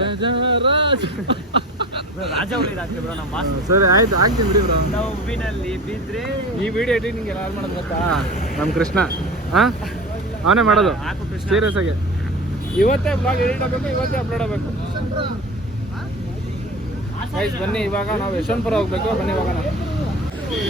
ಸರಿ ಆಯ್ತು, ಆಗ್ತೀನಿ ಬಿಡಿ ಬ್ರೋ. ನೋವಿನಲ್ಲಿ ಬಿದ್ರೆ ಈ ವಿಡಿಯೋ ಎಡಿಟಿಂಗ್ ಎಲ್ಲ ಯಾರು ಮಾಡೋದು ಗೊತ್ತಾ? ನಮ್ಮ ಕೃಷ್ಣ. ಅವನೇ ಮಾಡೋದು ಸೀರಿಯಸ್ ಆಗಿ. ಇವತ್ತೇ ಬ್ಲಾಗ್ ಎಡಿಟ್ ಆಗಬೇಕು, ಇವತ್ತೇ ಅಪ್ಲೋಡ್ ಆಗಬೇಕು. ಗೈಸ್ ಬನ್ನಿ, ಇವಾಗ ನಾವು ಯಶವಂತಪುರ ಹೋಗ್ಬೇಕು. ಬನ್ನಿ ಹೋಗೋಣ.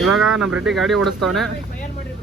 ಇವಾಗ ನಮ್ಮ ರೆಡ್ಡಿ ಗಾಡಿ ಓಡಿಸ್ತವನೆ,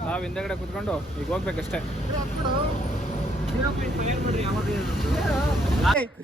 ನಾವು ಹಿಂದೆಗಡೆ ಕೂತ್ಕೊಂಡು ಈಗ ಹೋಗ್ಬೇಕಷ್ಟೇ.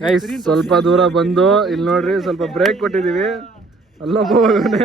ಗೈಸ್ ಸ್ವಲ್ಪ ದೂರ ಬಂದು ಇಲ್ಲಿ ನೋಡ್ರಿ ಸ್ವಲ್ಪ ಬ್ರೇಕ್ ಕೊಟ್ಟಿದ್ದೀವಿ. ಅಲ್ಲಪ್ಪ ಅವನೇ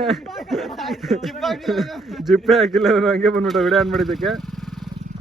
ಜಿಪ್ಪೆ ಹಾಕಿಲ್ಲ ಅವನು, ಹಂಗೆ ಬಂದ್ಬಿಟ್ಟು ವಿಡಿಯೋ ಆನ್ ಮಾಡಿದ್ದಕ್ಕೆ.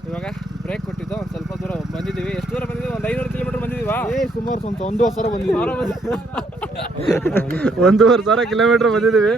ಇವಾಗ ಬ್ರೇಕ್ ಕೊಟ್ಟಿದ್ದು ಒಂದು ಸ್ವಲ್ಪ ದೂರ ಬಂದಿದ್ದೀವಿ. ಎಷ್ಟು ದೂರ ಬಂದಿದ್ದೀವಿ? ಒಂದು 500 ಕಿಲೋಮೀಟರ್ ಬಂದಿದ್ದೀವಾ? ಸುಮಾರು ಸ್ವಂತ 1,000 ಬಂದಿದ್ದೀವಿ. 1,500 ಕಿಲೋಮೀಟರ್ ಬಂದಿದ್ದೀವಿ.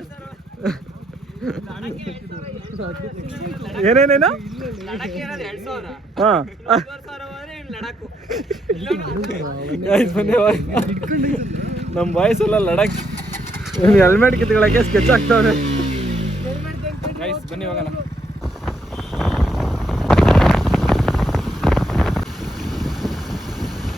ಏನೇನೇನು? ಹಾಂ ನಮ್ಮ ಬಾಯ್ಸ್ ಎಲ್ಲ ಲಡಾಖ್ ಹೆಲ್ಮೆಟ್ ಕಿತ್ಕೊಳ್ಳೋಕ್ಕೆ ಸ್ಕೆಚ್ ಆಗ್ತಾವನೆ. ಬನ್ನಿ ಹೋಗೋಣ.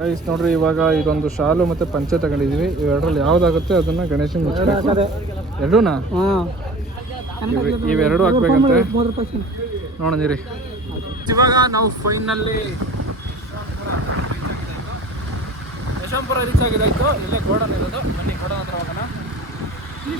ಗೈಸ್ ನೋಡ್ರಿ, ಇವಾಗ ಇದೊಂದು ಶಾಲು ಮತ್ತೆ ಪಂಚೆ ತಗೊಂಡಿದೀವಿ. ಇವೆರಡರಲ್ಲಿ ಯಾವ್ದಾಗುತ್ತೆ ಅದನ್ನ ಗಣೇಶನ್ ಎರಡೂನಾ? ಇವೆರಡು ಹಾಕ್ಬೇಕಂತೆ. ನೋಡಿರಿ, ಇವಾಗ ನಾವು ಫೈನಲ್ಲಿ ಯಶವಂತಪುರ ರೀಚ್ ಆಗಿದ್ದಾಯ್ತು. ಇಲ್ಲೇ ಗೋಡನ್ ಇರೋದು. ಬನ್ನಿ ಗೋಡನ್ ಹತ್ರ ಹೋಗೋಣ.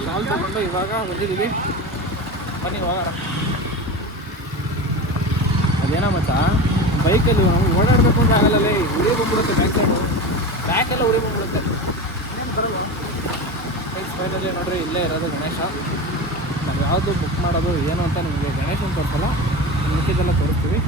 ಶಾಲ್ ತಗೊಂಡು ಇವಾಗ ಬಂದಿದ್ದೀವಿ. ಬನ್ನಿ ಹೋಗೋಣ. ಅದೇನೋ ಮಚ್ಚ, ಬೈಕಲ್ಲಿ ನಾವು ಓಡಾಡಬೇಕು ಅಂತ ಆಗಲ್ಲ. ಉಳಿ ಬಂದ್ಬಿಡುತ್ತೆ ಬ್ಯಾಕೆಲ್ಲ ಉಳಿ ಬಂದ್ಬಿಡುತ್ತೆ. ಏನು ಬರಲ್ಲ. ಫೈನಲಿ ನೋಡ್ರಿ, ಇಲ್ಲೇ ಇರೋದು ಗಣೇಶ. ನಾವು ಯಾವುದು ಬುಕ್ ಮಾಡೋದು ಏನು ಅಂತ ನಿಮಗೆ ಗಣೇಶನ ತೋರಿಸಲ್ಲ, ಮಿಕ್ಕಿದೆಲ್ಲ ತೋರಿಸ್ತೀವಿ.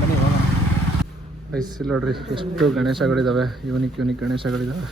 ಬನ್ನಿ ಹೋಗೋಣ. ಇಲ್ಲಿ ನೋಡ್ರಿ ಎಷ್ಟು ಗಣೇಶಗಳಿದ್ದಾವೆ. ಯೂನಿಕ್ ಗಣೇಶಗಳಿದ್ದಾವೆ.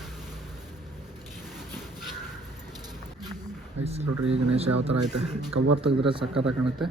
ನೋಡ್ರಿ ಈ ಗಣೇಶ ಯಾವ ಥರ ಐತೆ. ಕವರ್ ತೆಗೆದ್ರೆ ಸಖತ್ತಾಗಿ ಕಾಣುತ್ತೆ.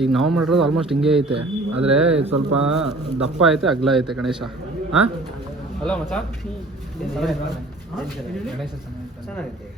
ಈಗ ನಾವು ಮಾಡಿರೋದು ಆಲ್ಮೋಸ್ಟ್ ಹಿಂಗೆ ಐತೆ, ಆದರೆ ಸ್ವಲ್ಪ ದಪ್ಪ ಐತೆ, ಅಗಲ ಐತೆ ಗಣೇಶ. ಹಾಂ ಅಲ್ಲ ಮಚ್ಚ, ಗಣೇಶ ಚೆನ್ನಾಗೈತೆ.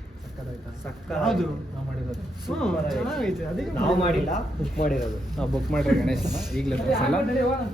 ನಾವು ಬುಕ್ ಮಾಡಿರೋ ಗಣೇಶನ ಈಗಲೇ ತೋರಿಸಲ್ಲ.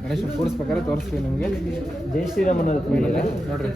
ಗಣೇಶನ ಕೂರಿಸ್ಬೇಕಾದ್ರೆ ತೋರಿಸ್ತೀವಿ ನಿಮಗೆ. ಜೈ ಶ್ರೀರಾಮ್ ಅನ್ನೋದು ನೋಡ್ರಿ,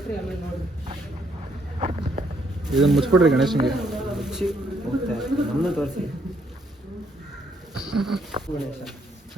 ಇದನ್ನು ಮುಚ್ಬಿಡ್ರಿ ಗಣೇಶನಿಗೆ. ನಮ್ಮನ್ನು ತೋರಿಸಿ.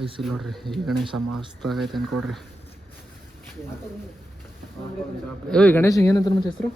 ಇಲ್ಲಿ ನೋಡ್ರಿ, ಈ ಗಣೇಶ ಮಸ್ತ್ ಆಗೈತೆ ಅನ್ಕೊಡ್ರಿ. ಈ ಗಣೇಶನಿಗೆ ಏನಂತ ಮತ್ತೆ ಹೆಸರು?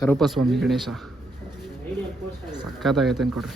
ಕರುಪ ಸ್ವಾಮಿ ಗಣೇಶ. ಸಖತ್ತಾಗೈತೆ ಅನ್ಕೊಡ್ರಿ.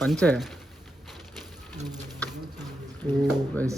ಪಂಚೆ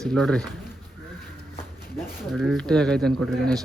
ಇಲ್ಲಿ ನೋಡ್ರಿ, ಅಲ್ಟಿ ಆಗೈತೆ ಅನ್ಕೊಡ್ರಿ ಗಣೇಶ.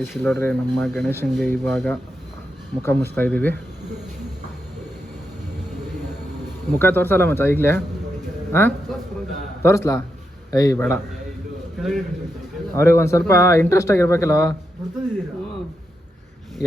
ಇಲ್ಲಿ ನೋಡ್ರಿ, ನಮ್ಮ ಗಣೇಶನಿಗೆ ಇವಾಗ ಮುಖ ಮುಚ್ತಾ ಇದ್ದೀವಿ. ಮುಖ ತೋರಿಸಲ್ಲ ಮಚ್ಚ ಈಗಲೇ? ಹಾಂ ತೋರಿಸ್ಲಾ? ಬೇಡ, ಅವ್ರಿಗೆ ಒಂದು ಸ್ವಲ್ಪ ಇಂಟ್ರೆಸ್ಟ್ ಆಗಿರ್ಬೇಕಲ್ಲ.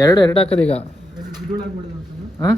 ಎರಡು ಹಾಕೋದೀಗ. ಹಾಂ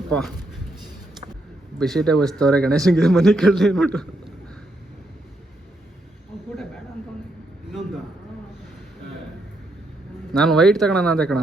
ಅಪ್ಪ ಬಿಸಿಟೇ ಬಸ್ತವ್ರೆ ಗಣೇಶನಿಗೆ ಮನೆ ಕಳ್ಳಿ ಅಂದ್ಬಿಟ್ಟು. ನಾನು ವೈಟ್ ತಗೋಣ ಅಂದೆ ಕಣ.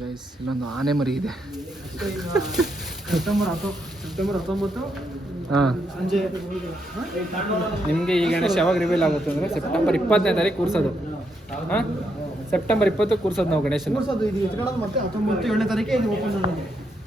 ಗೈಸ್, ಇಲ್ಲೊಂದು ಆನೆ ಮರಿ ಇದೆ. ಸೆಪ್ಟೆಂಬರ್ 19 ಹಾಂ, ನಿಮಗೆ ಈ ಗಣೇಶ ಯಾವಾಗ ರಿವೀಲ್ ಆಗುತ್ತೆ ಅಂದರೆ ಸೆಪ್ಟೆಂಬರ್ 20ನೇ ತಾರೀಕು ಕೂರಿಸೋದು. ಹಾಂ, ಸೆಪ್ಟೆಂಬರ್ 20 ಕೂರಿಸೋದು ನಾವು ಗಣೇಶನ.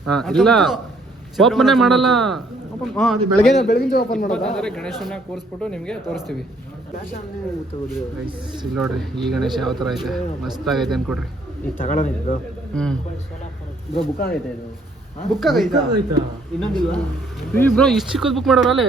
ಹಾಂ ಇಲ್ಲ, ಓಪನ್ನೇ ಮಾಡಲ್ಲ, ಬೆಳಗಿನ ಓಪನ್ ಮಾಡೋದು. ಅಂದರೆ ಗಣೇಶನ ಕೂರಿಸ್ಬಿಟ್ಟು ನಿಮಗೆ ತೋರಿಸ್ತೀವಿ. ಇಲ್ಲಿ ನೋಡ್ರಿ, ಈ ಗಣೇಶ ಯಾವ ಥರ ಐತೆ, ಮಸ್ತಾಗೈತೆ ಅನ್ಕೊಡ್ರಿ. ಇದು ತಗೊಳ್ಳೋದು. ಬ್ರೋ ಬುಕ್ ಆಗೈತೆ ಇದು. ಬುಕ್ ಆಗೈತಾ? ಇನ್ನೊಂದಿಲ್ವಾ? ಬ್ರೋ ಇಷ್ಟು ಚಿಕ್ಕದು ಬುಕ್ ಮಾಡೋರಲ್ಲೇ.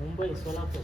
ಮುಂಬೈ ಸೋಲಾಪುರ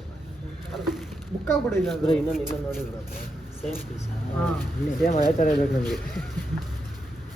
ಬುಕ್ ಆಗ್ಬಿಟ್ಟಿದೆ ಬ್ರೋ. ಇನ್ನೊಂದು ನೋಡಿ ಬ್ರೋ, ಸೇಮ್ ಪೀಸ್. ಸೇಮ್ ಅದೇ ಥರ ಇರಬೇಕು ನಮಗೆ,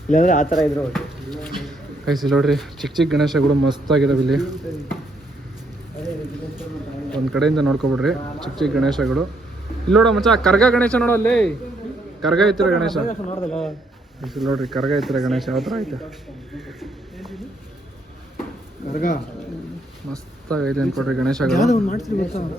ಇಲ್ಲಾಂದರೆ ಆ ಥರ ಇದ್ರು ಓಕೆ. ಕೈಸಿ ನೋಡ್ರಿ, ಚಿಕ್ಕ ಗಣೇಶಗಳು ಮಸ್ತಾಗಿದ್ದಾವೆ ಇಲ್ಲಿ. ಒಂದು ಕಡೆಯಿಂದ ನೋಡ್ಕೊಬಿಡ್ರಿ ಚಿಕ್ಕ ಗಣೇಶಗಳು. ಇಲ್ಲಿ ನೋಡೋ ಮಚ್ಚ, ಕರ್ಗ ಗಣೇಶ ನೋಡೋ ಅಲ್ಲಿ. ಕರ್ಗ ಐತಿರ ಗಣೇಶ ನೋಡ್ರಿ, ಕರ್ಗ ಐತಿರ ಗಣೇಶ ಯಾವ ಥರ ಐತೆ. ಕರ್ಗ ಮಸ್ತಾಗೈತೆ ಅನ್ಕೊಡ್ರಿ ಗಣೇಶಗಳು.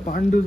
ಪಾಂಡು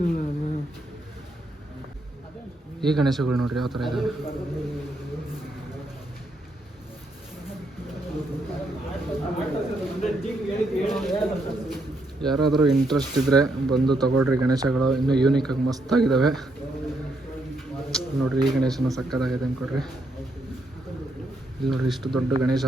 ಈ ಗಣೇಶಗಳು ನೋಡ್ರಿ ಯಾವ ಥರ ಇದೆ. ಯಾರಾದರೂ ಇಂಟ್ರೆಸ್ಟ್ ಇದ್ದರೆ ಬಂದು ತಗೊಳ್ರಿ ಗಣೇಶಗಳು. ಇನ್ನೂ ಯೂನಿಕಾಗಿ ಮಸ್ತಾಗಿದ್ದಾವೆ ನೋಡ್ರಿ. ಈ ಗಣೇಶನ ಸಕ್ಕತ್ತಾಗೈತೆ ಅಂದ್ಕೊಡ್ರಿ. ಇಲ್ಲಿ ನೋಡ್ರಿ, ಇಷ್ಟು ದೊಡ್ಡ ಗಣೇಶ.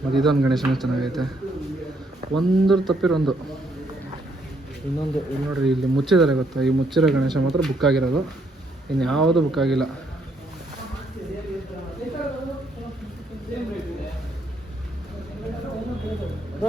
ಮತ್ತು ಇದೊಂದು ಗಣೇಶನ ಚೆನ್ನಾಗೈತೆ. ಒಂದ್ರ ತಪ್ಪಿರೊಂದು. ಇನ್ನೊಂದು ಇಲ್ಲಿ ನೋಡ್ರಿ, ಇಲ್ಲಿ ಮುಚ್ಚಿದ್ದಾರೆ ಗೊತ್ತಾ. ಈ ಮುಚ್ಚಿರೋ ಗಣೇಶ ಮಾತ್ರ ಬುಕ್ ಆಗಿರೋದು, ಇನ್ಯಾವುದು ಬುಕ್ ಆಗಿಲ್ಲ.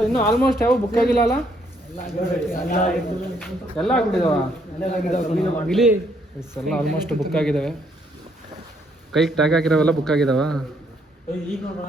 ಇನ್ನೂ ಆಲ್ಮೋಸ್ಟ್ ಯಾವ ಬುಕ್ ಆಗಿಲ್ಲ ಅಲ್ಲ? ಎಲ್ಲ ಆಗ್ಬಿಟ್ಟಿದಾವ ಎಲ್ಲ ಆಲ್ಮೋಸ್ಟ್ ಬುಕ್ ಆಗಿದ್ದಾವೆ. ಕೈಗೆ ಟ್ಯಾಗ್ ಹಾಕಿರೋವೆಲ್ಲ ಬುಕ್ ಆಗಿದಾವ.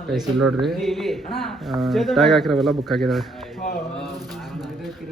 ಕೈಸ್ ಇಲ್ಲಿ ನೋಡ್ರಿ, ಟ್ಯಾಗ್ ಹಾಕಿರೋವೆಲ್ಲ ಬುಕ್ ಆಗಿದ್ದಾವೆ.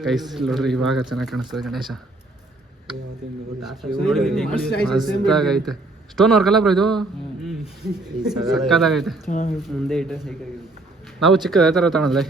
ಕೈಸ್ ಇಲ್ಲಿ ನೋಡ್ರಿ, ಇವಾಗ ಚೆನ್ನಾಗಿ ಕಾಣಿಸ್ತದೆ ಗಣೇಶ. ಮಸ್ತಾಗೈತೆ. ಸ್ಟೋನ್ ವರ್ಕಲ್ಲ ಬ್ರೋ ಇದು, ಸಕ್ಕತ್ತಾಗೈತೆ. ಮುಂದೆ ಇಟ್ಟರೆ ಸೈಕಾಗಿರುತ್ತೆ. ನಾವು ಚಿಕ್ಕದ ಯಾವ ಥರ ತಗೊಳಲ್ಲ.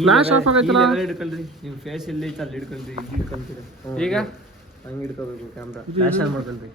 Flash of ಆಗೈತಲ್ಲ. ಹಿಡ್ಕೊಳ್ರಿ ನೀವು, ಫೇಸ್ ಎಲ್ಲಿ ಐತೆ ಅಲ್ಲಿ ಹಿಡ್ಕೊಳ್ರಿ, ಇಲ್ಲಿ ಹಿಡ್ಕೊಂತೀರ. ಈಗ ಹಂಗೆ ಹಿಡ್ಕೋಬೇಕು ಕ್ಯಾಮ್ರಾ, ಫ್ಲಾಶ್ ಆನ್ ಮಾಡ್ಕೊಳ್ರಿ.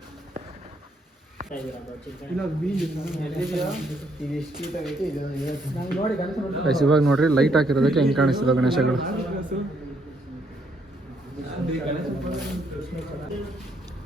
ಗೈಸ್ ಇವಾಗ ನೋಡ್ರಿ ಲೈಟ್ ಹಾಕಿರೋದಕ್ಕೆ ಹೆಂಗೆ ಕಾಣಿಸ್ತದೆ ಗಣೇಶಗಳು.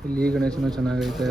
ಇಲ್ಲಿ ಈ ಗಣೇಶನೂ ಚೆನ್ನಾಗೈತೆ,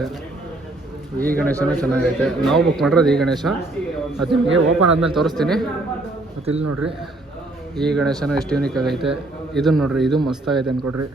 ಈ ಗಣೇಶನೂ ಚೆನ್ನಾಗೈತೆ. ನಾವು ಬುಕ್ ಮಾಡಿರೋದು ಈ ಗಣೇಶ, ಅದು ನಿಮಗೆ ಓಪನ್ ಆದ್ಮೇಲೆ ತೋರಿಸ್ತೀನಿ. ಮತ್ತು ಇಲ್ಲಿ ನೋಡ್ರಿ ಈ ಗಣೇಶನೂ ಎಷ್ಟು ಯೂನಿಕ್ ಆಗೈತೆ. ಇದನ್ನು ನೋಡ್ರಿ, ಇದು ಮಸ್ತಾಗೈತೆ ಅನ್ಕೊಡ್ರಿ.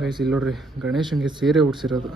ಗೈಸ್ ಇಲ್ಲಿ ನೋಡ್ರಿ ಗಣೇಶನಿಗೆ ಸೀರೆ ಉಡ್ಸಿರೋದು.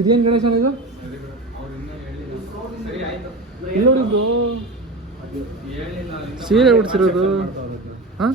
ಇದೇನು ಗಣೇಶನ ಇದು? ಇಲ್ಲಿ ನೋಡಿದ್ದು ಸೀರೆ ಉಡ್ಸಿರೋದು. ಹಾಂ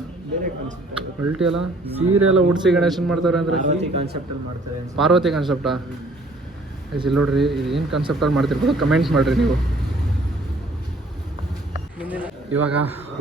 ಅಲ್ಟಿ ಅಲ್ಲ, ಸೀರೆ ಎಲ್ಲ ಉಡ್ಸಿ ಗಣೇಶನ್ ಮಾಡ್ತಾರೆ ಅಂದರೆ ಕಾನ್ಸೆಪ್ಟಲ್ಲಿ ಮಾಡ್ತಾರೆ. ಪಾರ್ವತಿ ಕಾನ್ಸೆಪ್ಟಾ? ಗೈಸ್ ಇಲ್ಲಿ ನೋಡ್ರಿ, ಇದು ಏನು ಕಾನ್ಸೆಪ್ಟಲ್ಲಿ ಮಾಡ್ತಿರ್ಬೋದು ಕಮೆಂಟ್ಸ್ ಮಾಡಿರಿ ನೀವು. ಇವಾಗ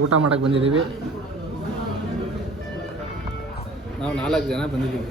ಊಟ ಮಾಡೋಕ್ಕೆ ಬಂದಿದ್ದೀವಿ. ನಾವು 4 ಜನ ಬಂದಿದ್ದೀವಿ,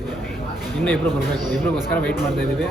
ಇನ್ನೂ ಇಬ್ಬರು ಬರಬೇಕು. ಇಬ್ಬರಿಗೋಸ್ಕರ ವೆಯ್ಟ್ ಮಾಡ್ತಾ ಇದ್ದೀವಿ.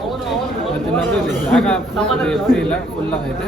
ಮತ್ತು ಇನ್ನೊಂದು ಇಲ್ಲಿ ಜಾಗ ಇಲ್ಲ, ಫುಲ್ ಆಗೈತೆ,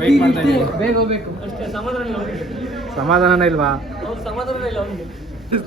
ವೆಯ್ಟ್ ಮಾಡ್ತಾ ಇದ್ದೀವಿ. ಬೇಗ ಹೋಗ್ಬೇಕು ಅಷ್ಟೇ. ಸಮಾಧಾನನೇ ಇಲ್ವಾ?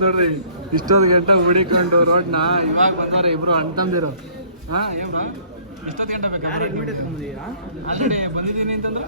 ನೋಡ್ರಿ ಇಷ್ಟೊಂದು ಗಂಟೆ ಹುಡಿಕೊಂಡು ರೋಡ್ನ ಇವಾಗ ಬಂದವ್ರೆ ಇಬ್ರು ಅಣ್ಣ ತಮ್ಮದಿರು. ಹಾಂ ಏನು ಇಷ್ಟೊತ್ತು ಗಂಟೆ ಬೇಕಾ? ಆಲ್ರೆಡಿ ಬಂದಿದ್ದೀನಿ ಅಂತಂದ್ರೆ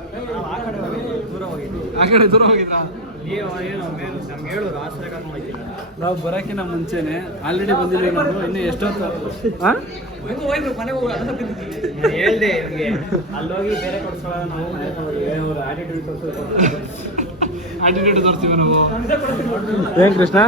ಆ ಕಡೆ ದೂರ ಹೋಗಿದ್ರಾ? ನಾವು ಬರೋಕ್ಕಿಂತ ಮುಂಚೆನೆ ಆಲ್ರೆಡಿ ಬಂದಿದ್ದೀವಿ ನಾವು. ಇನ್ನು ಎಷ್ಟೊತ್ತು? ಹಾಂ ಹೇಳ್ದೆ ಅಲ್ಲೋಗಿ ಬೇರೆ ಕೊಡ್ಸೋಣ ನಾವು, ಆಟಿಟ್ಯೂಡ್ ತೋರಿಸ್ತೀವಿ ನಾವು. ಏನು ಕೃಷ್ಣ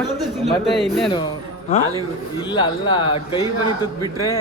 ಮತ್ತೆ ಇನ್ನೇನು ಇಲ್ಲ ಅಲ್ಲ, ಕೈ ಬಂದಿತ್ತು ಬಿಟ್ರೆ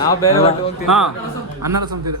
ನಾವು ಬೇರೆ ಹೋಗ್ತೀವಿ. ಹಾಂ ಅನ್ನದ ಸಂತಿದೆ.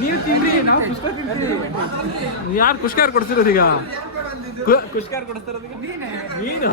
ನೀವು ತಿನ್ರಿ, ನಾವು ಕುಷ್ಕ ತಿಂತೀವಿ. ಯಾರು ಕುಷ್ಕಾರ ಕೊಡ್ತಿರೋದು ಈಗ? ಕುಷ್ಕಾರ ಕೊಡಿಸ್ತಾರೋದೀಗ ನೀನು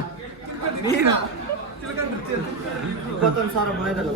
21,000 ಮನೆಯದಲ್ಲ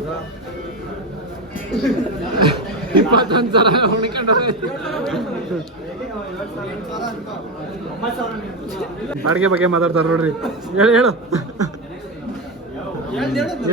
21,000 ಉಳ್ಕೊಂಡು ಅಡುಗೆ ಬಗ್ಗೆ ಮಾತಾಡ್ತಾರೆ ನೋಡ್ರಿ. ಹೇಳು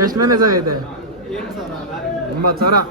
ಎಷ್ಟು ಮ್ಯಾನೇಜ್ ಆಗೈತೆ? 9,000.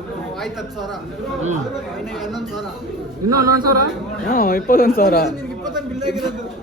ಇನ್ನೂ 11,000? 21,000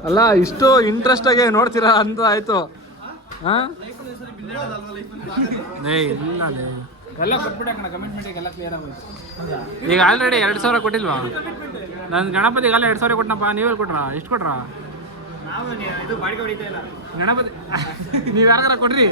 ಅಲ್ಲ, ಇಷ್ಟು ಇಂಟ್ರೆಸ್ಟ್ ಆಗಿ ನೋಡ್ತೀರಾ ಅಂತ ಆಯ್ತು. ಹಾಂ ಇಲ್ಲ ಎಲ್ಲ ಕೊಟ್ಬಿಟ್ಟೆ ಕಮಿಟ್ಮೆಂಟಿಗೆ ಎಲ್ಲ ಕ್ಲಿಯರ್ ಆಗೋಯ್ತು. ಈಗ ಆಲ್ರೆಡಿ 2,000 ಕೊಟ್ಟಿಲ್ವಾ? ನನ್ನ ಗಣಪತಿಗೆಲ್ಲ 2,000 ಕೊಟ್ಟನಪ್ಪ. ನೀವೇ ಕೊಟ್ರಾ? ಎಷ್ಟು ಕೊಟ್ರಾ ಗಣಪತಿ? ನೀವು ಯಾರಿಗಾರ ಕೊಡ್ರಿ.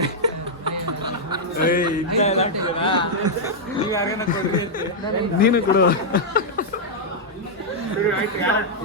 ನೀನು ಕೊಡು.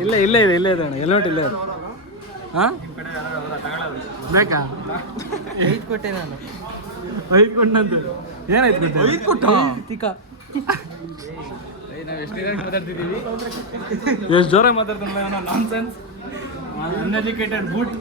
ಇಲ್ಲೇ ಇದೆ ಅಣ್ಣ, ಎಲ್ಲೋಟ್ ಇಲ್ಲೇ. ಹಾಂ ಬೇಕಾ? 5 ಕೊಟ್ಟೆ ನಾನು. 5 ಕೊಟ್ಟನಂತ? ಏನಾಯ್ತು ಕೊಟ್ಟೆ? 5 ಕೊಟ್ಟ ತಿಕ್ಕ. ನಾವು ಎಷ್ಟು ಮಾತಾಡ್ತಿದ್ದೀವಿ, ಎಷ್ಟು ಜೋರಾಗಿ ಮಾತಾಡ್ತಾನೆ ಅವನು. Nonsense uneducated boot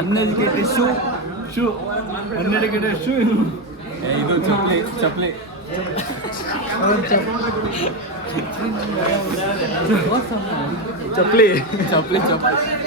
uneducated shoe uneducated shoe. ಇದು ಚಪ್ಪಲಿ ಚಪ್ಪಲಿ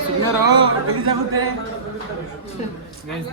ಸುಮ್ಮನೆ ಆಗುತ್ತೆ.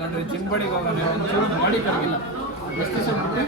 ನಾನು ಚಿನ್ಬಡಿಗೆ ಹೋಗೋಣ, ಒಂಚೂರು ಬಾಡಿ ಕರಗಿಲ್ಲ. ಎಷ್ಟು ದಿವಸ ಬಿಟ್ಟೆ?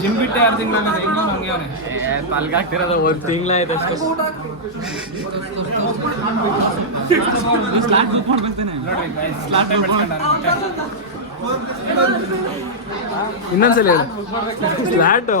ಜಿಮ್ ಬಿಟ್ಟೆ 6 ತಿಂಗಳು ಹೆಂಗೋ ಹಂಗೆ ಅವನೇ ಪಲ್ಗಾಗ್ತಿರೋದು 1 ತಿಂಗಳಾಯ್ತು ಅಷ್ಟೇ. ಸ್ಲಾಟ್ ಬುಕ್ ಮಾಡ್ಬೇಕೇನೆ ನೋಡ್ರಿ. ಸ್ಲಾಟ್ ಇನ್ನೊಂದ್ಸಲ ಹೇಳು. ಸ್ಲಾಟು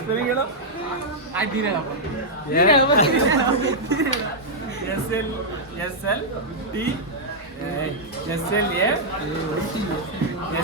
ಸ್ಪೆಲ್ಲಿಂಗ್ ಹೇಳು.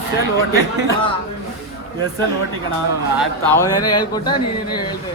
SLASLOT ಎಸ್ ಎಲ್ ಓಟಿ ಕಣ ಅವನೇನೇ ಹೇಳ್ಕೊಟ್ಟ ನೀನೇನೇ ಹೇಳ್ದೆ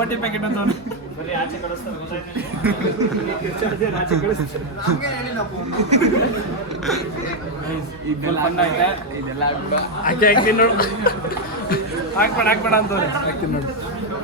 ಓಟಿ ಪ್ಯಾಕೆಟ್ ಅಂತ ಇದೆಲ್ಲ ಹಾಕಿ ನೋಡು ಹಾಕ್ಬೇಡ ಅಂತವ್ರೆ ಹಾಕ್ತೀನಿ ನೋಡಿ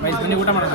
ಮೈಸ್ ಬನ್ನಿ ಊಟ ಮಾಡೋಣ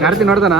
ಕಾರ್ತಿ ನೋಡ್ತಾನ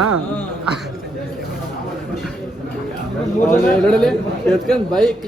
ನೋಡಲಿ ಎತ್ಕೊಂಡ್ ಬೈಕ್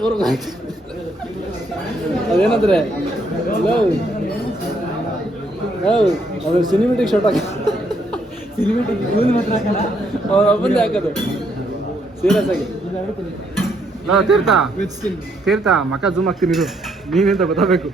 ಅದೇನಂದ್ರೆ ಅವ್ರು ಸಿನಿಮೆಟಿಕ್ ಶಾಟ್ ಹಾಕ ಸಿನಿಮೆಟಿಕ್ ಅವ್ರ ಒಬ್ಬಂದೇ ಹಾಕೋದು ಸೀರಿಯಸ್ ಆಗಿ ತೀರ್ಥ ಮಕ್ಕ ಜೂಮ್ ಆಗ್ತೀನಿ ಇದು ನೀವೆಂತ ಗೊತ್ತಾಗಬೇಕು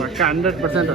ಪಕ್ಕ 100%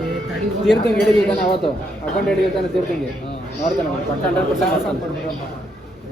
ತೀರ್ಥಂಗೆ ಹೇಳಿದ್ದಾನೆ ಅವತ್ತು ಅಕೌಂಟ್ ಹೇಳಿದ್ದಾನೆ ತೀರ್ಥಂಗೆ ನೋಡ್ತಾನೆ ಪಕ್ಕ 100%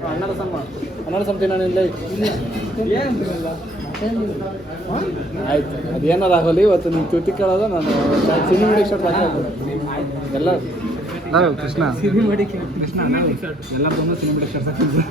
ಹನ್ನೆರಡು ಸಮ ತಿನ್ನೋನಿಲ್ಲ ಆಯ್ತು ಅದೇನಾರು ಆಗೋಲಿ ಇವತ್ತು ನೀವು ತುಟಿ ಕೇಳೋದು ನಾನು ಸಿನಿಮೆಟಿಕ್ ಶಾಟ್ ಹಾಕಿ ಎಲ್ಲ ಕೃಷ್ಣ ಎಲ್ಲ ಬಂದು ಸಿನಿಮೆಟಿಕ್ ಶಾಟ್ ಹಾಕಿದ್ರು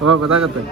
ಅವಾಗ ಗೊತ್ತಾಗತ್ತೆ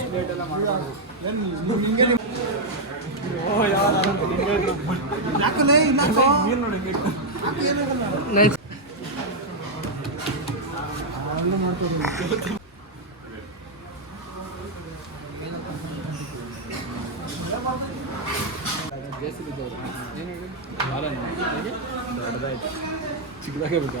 ಚಿಕ್ಕದಾಗೆ ಬೇಕಾ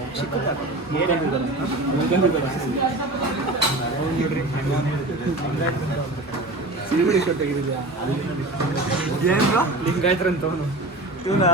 ಸಿನಿಮೆಟಿಕ್ ಶಾಟ್ ತೆಗಿದಿದ್ಯಾ ಲಿಂಗಾಯ್ತ್ರ ಅಂತವನು ಇವನ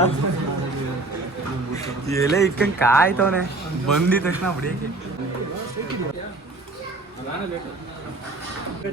ಎಲೆ ಇಕ್ಕಂಗೆ ಕಾಯ್ತವನೆ ಬಂದಿದ ತಕ್ಷಣ ಹೊಡಿಯಕ್ಕೆ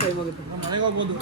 ಟೈಮ್ ಆಗುತ್ತೆ ಮನೆಗೆ ಹೋಗ್ಬೋದು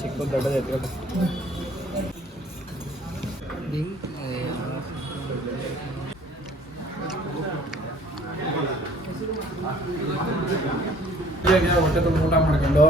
ಚಿಕ್ಕ ದೊಡ್ಡದೈತೆ ಹೊಟ್ಟೆ ತುಂಬ ಊಟ ಮಾಡ್ಕೊಂಡು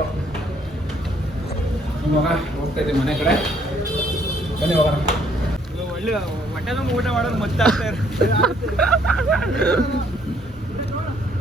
ಇವಾಗ ಹೋಗ್ತಾ ಇದ್ದೀವಿ ಮನೆ ಕಡೆ ಬನ್ನಿ ಹೋಗೋಣ ಒಳ್ಳೆ ಹೊಟ್ಟೆ ತುಂಬ ಊಟ ಮಾಡೋದು ಮತ್ತೆ ಆಗ್ತಾ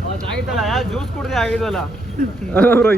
ಅವತ್ತಾಗಿತ್ತಲ್ಲ ಜ್ಯೂಸ್ ಕುಡ್ದೆ ಆಗಿದ್ವಲ್ಲ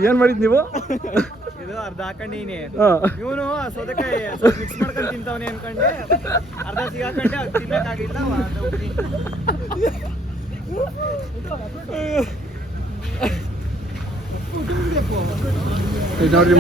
ಏನ್ ಮಾಡಿದ್ ನೀವು ಇದು ಅರ್ಧ ಹಾಕೊಂಡೀನಿ ಇವನು ಸೌತೆಕಾಯಿ ಮಿಕ್ಸ್ ಮಾಡ್ಕೊಂಡು ತಿಂತವನೆ ಅನ್ಕೊಂಡೆ ಅರ್ಧ ಸಿಗಾಕೊಂಡೆ ಅದು ತಿನ್ನಕ್ಕಾಗಿಲ್ಲ ನೋಡ್ರಿ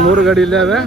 3 ಗಾಡಿ ಇಲ್ಲೇ ಅವೆ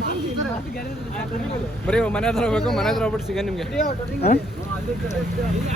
ಬರೀ ಮನೆ ಹತ್ರ ಹೋಗ್ಬೇಕು ಮನೆ ಹತ್ರ ಹೋಗ್ಬಿಟ್ಟು ಸಿಗ ನಿಮ್ಗೆ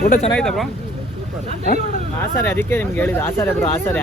ಊಟ ಚೆನ್ನಾಗಿತ್ತ ಬ್ರೋ ಆಸರೆ ಅದಕ್ಕೆ ನಿಮ್ಗೆ ಹೇಳಿದ ಆಸರೆ ಬ್ರೋ ಆಸರೆ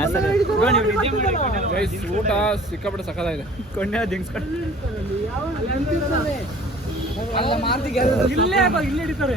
ಊಟ ಸಿಕ್ಕಾಪಟ್ಟೆ ಸಖತ್ತಾಗಿದೆ ಕೊಂಡೆ ದಿಗ್ಸ್ಕೊಂಡು ಇಲ್ಲೇ ಹಿಡಿತಾರೆ